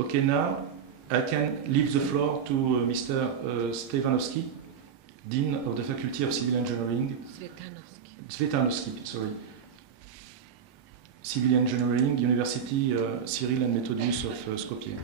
Okay, now I can leave the floor to Mr. Stevanovsky, Dean of the Faculty of Civil Engineering. Svetanovsky, sorry. Civil Engineering, University Cyril and Methodius of Skopje.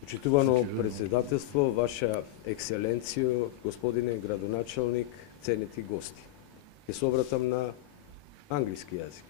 Почитувано председателство, Ваша ексцеленциjo, господине градоначалник, ценети гости. Ќе се обратам на англиски јазик.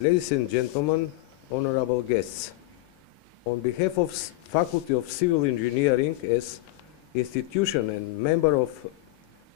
Ladies and gentlemen, honorable guests, on behalf of Faculty of Civil Engineering as institution and member of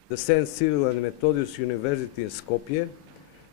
the St. Cyril and Methodius University in Skopje,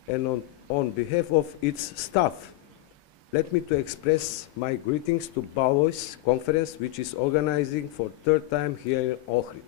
and on behalf of its staff, let me to express my greetings to Balois conference, which is organizing for third time here in Ohrid.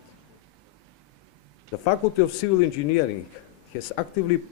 The Faculty of Civil Engineering has actively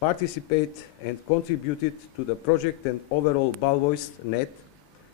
participated and contributed to the project and overall Balois net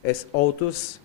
as authors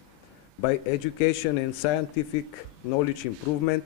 by education and scientific knowledge improvement,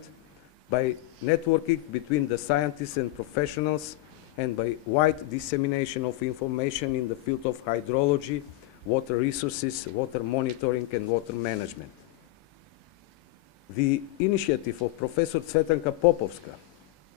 by networking between the scientists and professionals, and by wide dissemination of information in the field of hydrology, water resources, water monitoring, and water management. The initiative of Professor Cvetanka Popovska,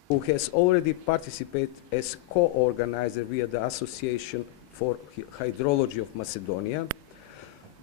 who has already participated as co-organizer via the Association for Hydrology of Macedonia,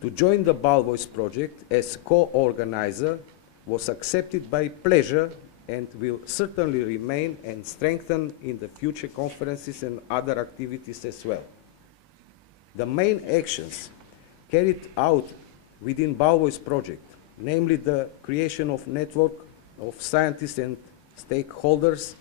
to join the Balois project as co-organizer, was accepted by pleasure and will certainly remain and strengthen in the future conferences and other activities as well. The main actions carried out within Balois project, namely the creation of network of scientists and stakeholders,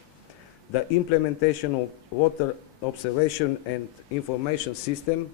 the implementation of water observation and information system,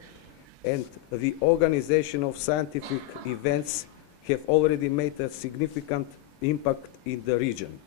and the organization of scientific events have already made a significant impact in the region.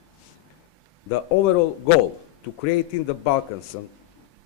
The overall goal to create in the Balkans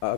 a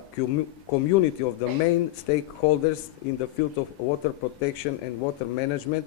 community of the main stakeholders in the field of water protection and water management,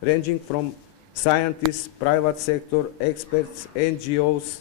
ranging from scientists, private sector, experts, NGOs,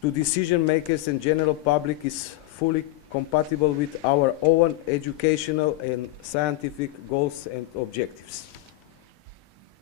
to decision makers and general public, is fully compatible with our own educational and scientific goals and objectives.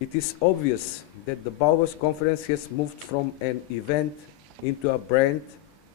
It is obvious that the Balois conference has moved from an event into a brand,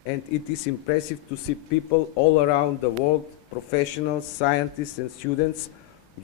and it is impressive to see people all around the world, professionals, scientists, and students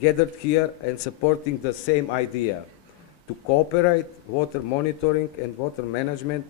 gathered here and supporting the same idea: to cooperate water monitoring and water management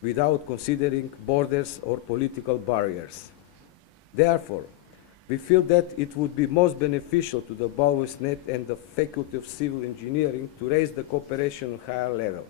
without considering borders or political barriers. Therefore, we feel that it would be most beneficial to the Balois net and the Faculty of Civil Engineering to raise the cooperation on a higher level.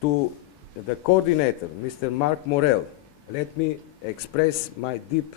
To the coordinator, Mr. Mark Morel, let me express my deep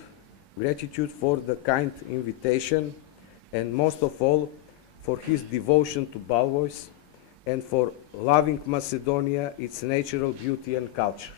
gratitude for the kind invitation, and most of all for his devotion to Balois and for loving Macedonia, its natural beauty and culture.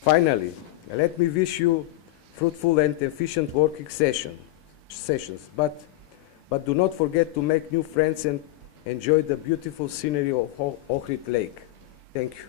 Finally, let me wish you fruitful and efficient working sessions, but do not forget to make new friends and enjoy the beautiful scenery of Ohrid Lake. Thank you.